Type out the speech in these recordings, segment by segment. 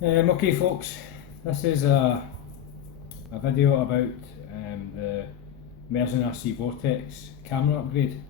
Okay folks, this is a video about the Immersion RC Vortex camera upgrade.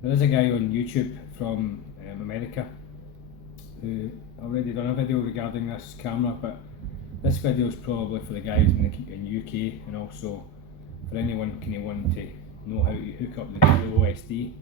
There is a guy on YouTube from America who already done a video regarding this camera, but this video is probably for the guys in UK and also for anyone wanting to know how to hook up the OSD.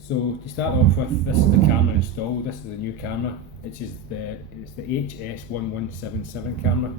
So to start off with, this is the camera installed. This is the new camera. It's the HS1177 camera.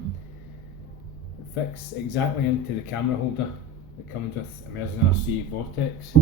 It fits exactly into the camera holder that comes with Immersion RC Vortex. It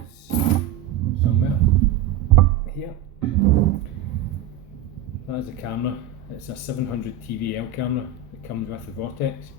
is somewhere here. That is the camera. It's a 700 TVL camera that comes with the Vortex.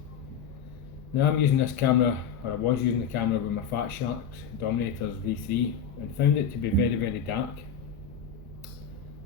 Now I'm using this camera, or I was using the camera with my Fat Shark Dominators V3 and found it to be very dark.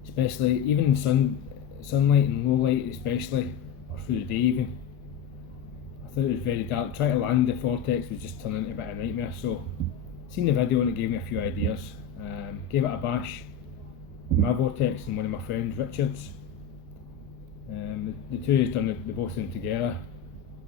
Especially, even in sunlight and low light especially, or through the day even. I thought it was very dark. Trying to land the Vortex was just turning into a bit of a nightmare, so seen the video and it gave me a few ideas. Gave it a bash with my Vortex and one of my friends, Richard's. The two has done it, they both of them together,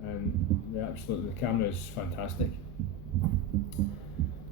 and the camera is fantastic.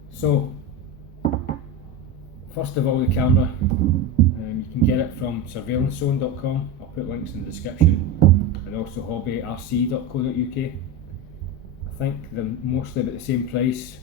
So, first of all, the camera, you can get it from surveillancezone.com. I'll put links in the description, and also hobbyrc.co.uk. I think they're mostly about the same price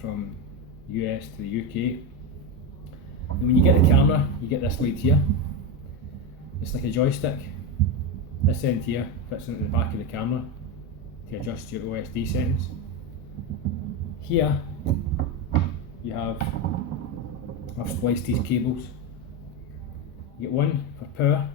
from US to the UK. And when you get the camera, you get this lead here. It's like a joystick. This end here fits into the back of the camera to adjust your OSD settings. Here you have, I've spliced these cables. You get one for power,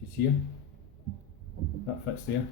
which is here, that fits there,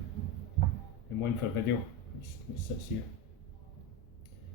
and one for video, which sits here.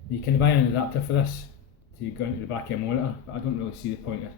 You can buy an adapter for this to go into the back of a monitor, but I don't really see the point of,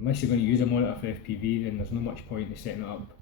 unless you're going to use a monitor for FPV, then there's not much point in setting it up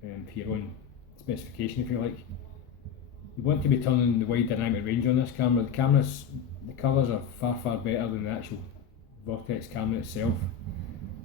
for your own specification, if you like. You want to be turning the wide dynamic range on this camera. The colours are far better than the actual Vortex camera itself.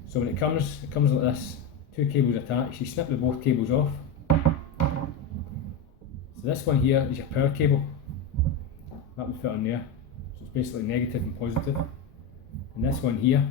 So when it comes like this, two cables attached. You snip both cables off. So this one here is your power cable. That would fit on there. So it's basically negative and positive. And this one here,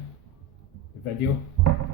the video,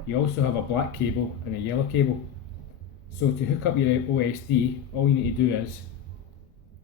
you also have a black cable and a yellow cable. So to hook up your OSD, all you need to do is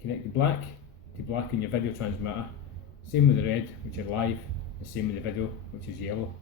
connect the black to black on your video transmitter, same with the red, which is live, the same with the video, which is yellow.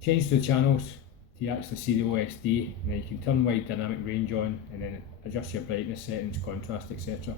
Change the channels to actually see the OSD, and then you can turn wide dynamic range on and then adjust your brightness settings, contrast, etc.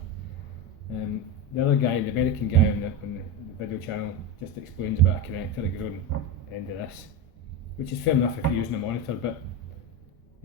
The other guy, the American guy on the video channel, just explains about a connector that goes on the end of this, which is fair enough if you're using a monitor, but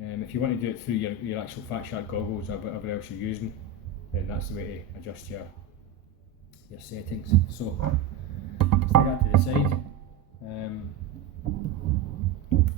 if you want to do it through your actual Fat Shark goggles or whatever else you're using, then that's the way to adjust your settings. So, stick that to the side.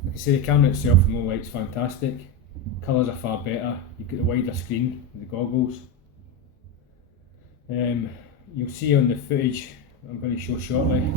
Like I say, the camera itself in low light is fantastic. Colours are far better. You've got the wider screen with the goggles. You'll see on the footage I'm going to show shortly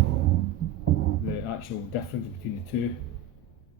the actual difference between the two,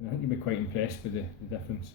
and I think you'll be quite impressed with the difference.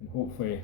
And hopefully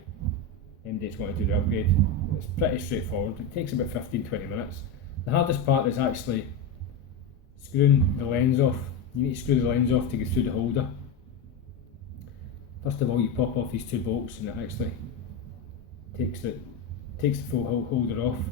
MDs want to do the upgrade. It's pretty straightforward. It takes about 15-20 minutes. The hardest part is actually screwing the lens off. You need to screw the lens off to get through the holder. First of all, you pop off these two bolts and it actually takes the full holder off.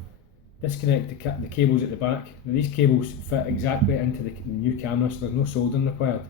Disconnect the cables at the back. Now these cables fit exactly into the new camera, so there's no soldering required.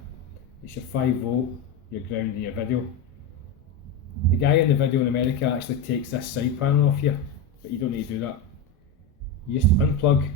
It's your 5 volt, your ground and your video. The guy in the video in America actually takes this side panel off here, but you don't need to do that. You just unplug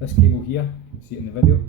this cable here, you can see it in the video,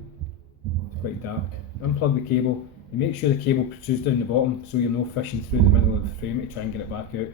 it's quite dark. Unplug the cable and make sure the cable protrudes down the bottom so you're not fishing through the middle of the frame to try and get it back out.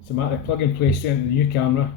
It's a matter of plug and play straight into the new camera.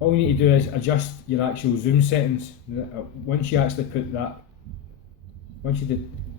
All you need to do is adjust your actual zoom settings. Once you actually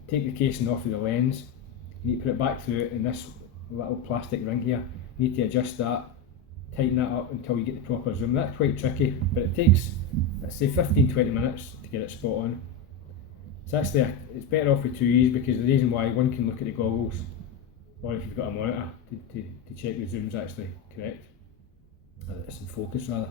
take the casing off of the lens, you need to put it back through it in this little plastic ring here. You need to adjust that, tighten that up until you get the proper zoom. That's quite tricky, but it takes, let's say, 15-20 minutes to get it spot on. It's actually it's better off with 2Es, because the reason why, one can look at the goggles, or if you've got a monitor, to check the zoom's actually correct, it's in focus rather.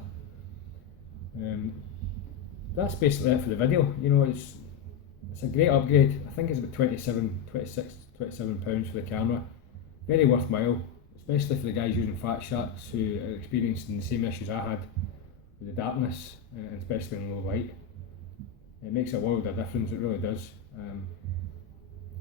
That's basically it for the video. You know, it's a great upgrade. I think it's about 27 pounds for the camera. Very worthwhile, especially for the guys using fat shots who are experiencing the same issues I had with the darkness, and especially in low light. It makes a world of difference, it really does.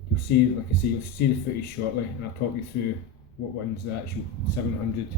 You'll see, like I say, you'll see the footage shortly, and I'll talk you through what one's the actual 700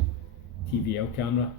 TVL camera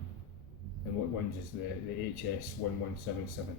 and what one's is the HS1177.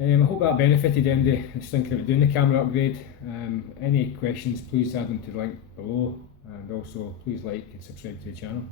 I hope that benefited anybody who's thinking about doing the camera upgrade. Any questions, please add them to the link below, and also please like and subscribe to the channel.